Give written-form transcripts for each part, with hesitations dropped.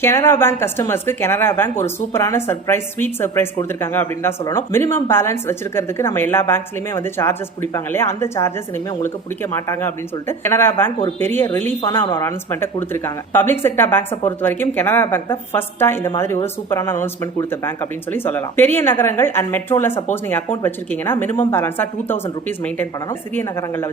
Canara bank கஸ்டமர்ஸ்க்கு Canara bank ஒரு சூப்பரான சர்ப்ரைஸ், ஸ்வீட் சர்ப்ரைஸ் கொடுத்திருக்காங்க அப்படின்னு தான் சொல்லணும். மினிமம் பேலன்ஸ் வச்சிருக்கிறதுக்கு நம்ம எல்லா பேங்க்ஸ்லயுமே வந்து சார்ஜஸ் பிடிப்பாங்க இல்லையா, அந்த சார்ஜஸ் இனிமே உங்களுக்கு பிடிக்க மாட்டாங்க அப்படின்னு சொல்லிட்டு கனரா பேங்க் ஒரு பெரிய ரிலீஃபான ஒரு அனௌன்ஸ்மெண்ட் கொடுத்திருக்காங்க. பப்ளிக் செக்டர் பேங்க்ஸை பொறுத்த வரைக்கும் கனரா பேங்க் தான் ஃபர்ஸ்டா இந்த மாதிரி ஒரு சூப்பரான அனௌன்ஸ்மெண்ட் கொடுத்த பேங்க் அப்படின்னு சொல்லலாம். பெரிய நகரங்கள் அண்ட் மெட்ரோல சப்போஸ் நீங்க அக்கௌண்ட் வச்சிருக்கீங்கன்னா மினிமம் பேலன்ஸா 2000 rupees மெயின்டைன் பண்ணணும். சிறிய நகரங்கள்ல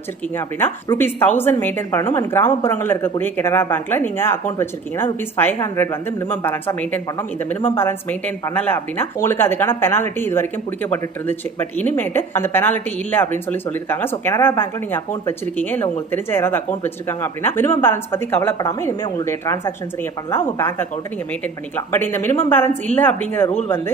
வச்சிருக்கீங்க அப்படின்னா ₹1000 மெயின்டைன் பண்ணணும். அண்ட் கிராமப்புறங்கள்ல இருக்கக்கூடிய கனரா பேங்க்ல நீங்க அக்கௌண்ட் வச்சிருக்கீங்கன்னா ₹500 வந்து மினிமம் பேலன்ஸா மெயின்டைன் பண்ணணும். இந்த மினிமம் பேலன்ஸ் மெயின்டைன் பண்ணல அப்படின்னா உங்களுக்கு அதுக்கான பெனால்ட்டி இது வரைக்கும் பிடிக்கப்பட்டு இருந்துச்சு. பட் இனிமேட்டு அந்த பெனால்ட்டி இல்ல அப்படின்னு சொல்லியிருக்காங்க. சோ கனரா பேங்க்ல நீங்க அக்கௌண்ட் வச்சிருக்கீங்க, இல்ல உங்களுக்கு தெரிஞ்ச யாராவது அக்கௌண்ட் வச்சிருக்காங்க அப்படின்னா மினிமம் பேலன்ஸ் பத்தி கவலைப்படாம இனிமே உங்களுடைய டிரான்சாக்ஷன்ஸ் நீங்க பண்ணலாம், உங்க பேங்க் அக்கௌண்ட் நீங்க மெயின்டைன் பண்ணிக்கலாம். பட் இந்த மினிமம் பேலன்ஸ் இல்ல அப்படிங்கிற ரூல் வந்து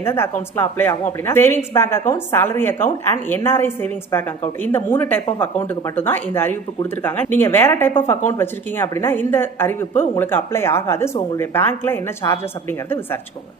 எந்தெந்த அக்கௌண்ட்ஸ்லாம் அப்ளை ஆகும் அப்படின்னா savings bank account, salary account and NRI savings bank account, இந்த 3 டைப் ஆஃப் அக்கௌண்ட்டுக்கு மட்டும் தான் இந்த அறிவிப்பு கொடுத்திருக்காங்க. நீங்க வேற டைப் ஆஃப் அக்கௌண்ட் வச்சிருக்கீங்க அப்படின்னா இந்த அறிவிப்பு உங்களுக்கு அப்ளை ஆகாது. சோ உங்களுடைய பேங்க்ல என்ன சார்ஜஸ் அப்படிங்கறது விசாரிச்சுக்கோங்க.